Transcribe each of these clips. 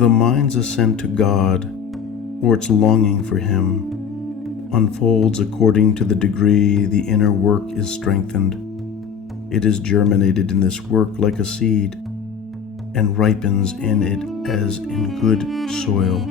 The mind's ascent to God, or its longing for Him, unfolds according to the degree the inner work is strengthened. It is germinated in this work like a seed, and ripens in it as in good soil.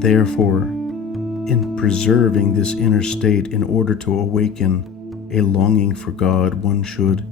Therefore, in preserving this inner state in order to awaken a longing for God, one should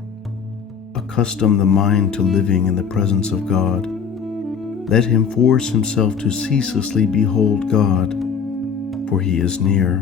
accustom the mind to living in the presence of God. Let him force himself to ceaselessly behold God, for He is near,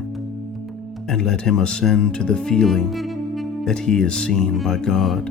and let him ascend to the feeling that he is seen by God.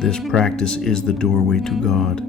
This practice is the doorway to God,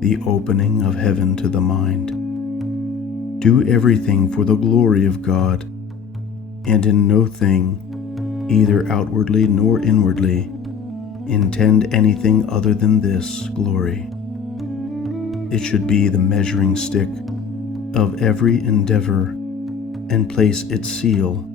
the opening of heaven to the mind. Do everything for the glory of God, and in no thing, either outwardly nor inwardly, intend anything other than this glory. It should be the measuring stick of every endeavor, and place its seal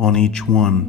on each one.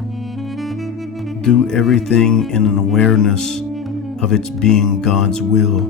Do everything in an awareness of its being God's will.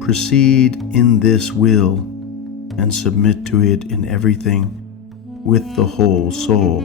Proceed in this will and submit to it in everything with the whole soul.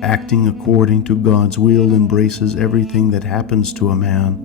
Acting according to God's will embraces everything that happens to a man.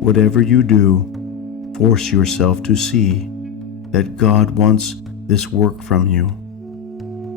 Whatever you do, force yourself to see that God wants this work from you.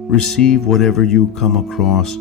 Receive whatever you come across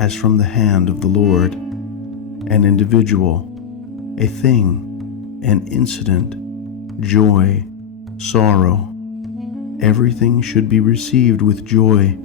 as from the hand of the Lord, an individual, a thing, an incident, joy, sorrow. Everything should be received with joy,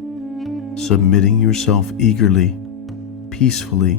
submitting yourself eagerly, peacefully,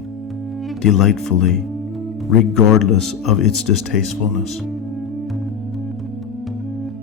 delightfully, regardless of its distastefulness.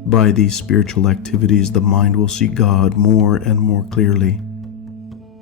By these spiritual activities, the mind will see God more and more clearly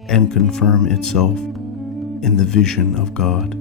and confirm itself in the vision of God.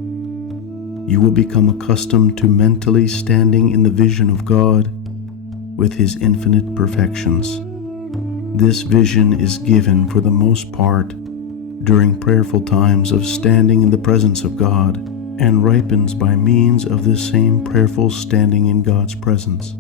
You will become accustomed to mentally standing in the vision of God with His infinite perfections. This vision is given for the most part during prayerful times of standing in the presence of God, and ripens by means of this same prayerful standing in God's presence.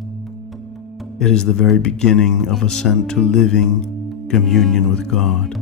It is the very beginning of ascent to living communion with God.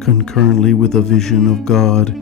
Concurrently with a vision of God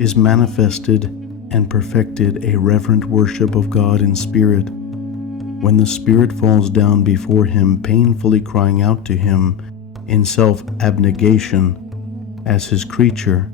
is manifested and perfected a reverent worship of God in spirit. When the spirit falls down before Him, painfully crying out to Him in self-abnegation as His creature,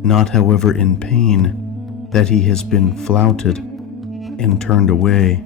not however in pain that he has been flouted and turned away,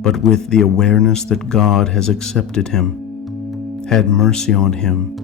but with the awareness that God has accepted him, had mercy on him,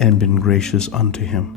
and been gracious unto him.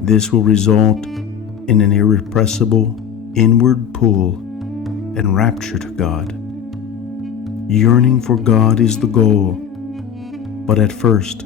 This will result in an irrepressible inward pull and rapture to God. Yearning for God is the goal, but at first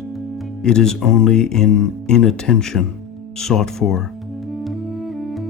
it is only in inattention sought for.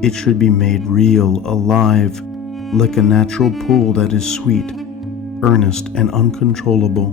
It should be made real, alive, like a natural pull that is sweet, earnest, and uncontrollable.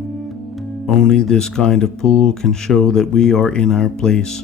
Only this kind of pull can show that we are in our place,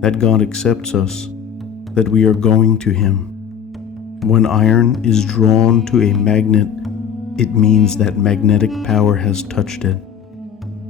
that God accepts us, that we are going to Him. When iron is drawn to a magnet, it means that magnetic power has touched it.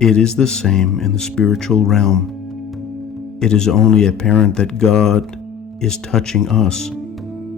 It is the same in the spiritual realm. It is only apparent that God is touching us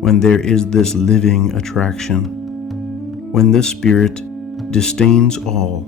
when there is this living attraction, when the spirit disdains all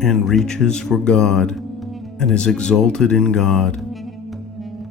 and reaches for God and is exalted in God.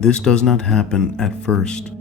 This does not happen at first.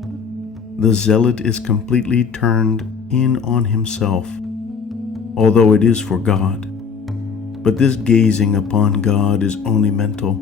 The zealot is completely turned in on himself, although it is for God. But this gazing upon God is only mental.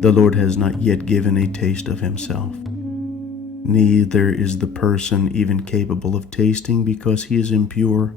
The Lord has not yet given a taste of Himself. Neither is the person even capable of tasting, because he is impure.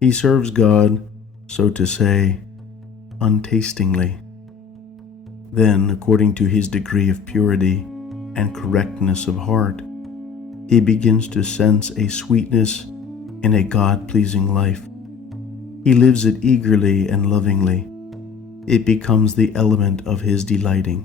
He serves God, so to say, untastingly. Then, according to his degree of purity and correctness of heart, he begins to sense a sweetness in a God-pleasing life. He lives it eagerly and lovingly. It becomes the element of his delighting.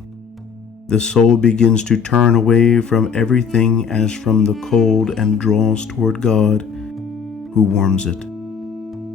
The soul begins to turn away from everything as from the cold and draws toward God, who warms it.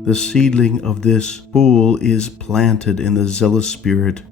The seedling of this pool is planted in the zealous spirit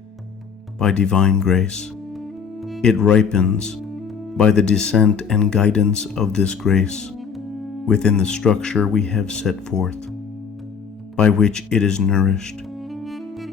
by divine grace. It ripens by the descent and guidance of this grace within the structure we have set forth, by which it is nourished,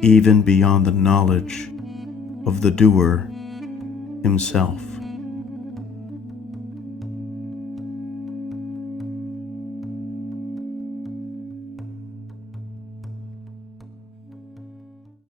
even beyond the knowledge of the doer himself.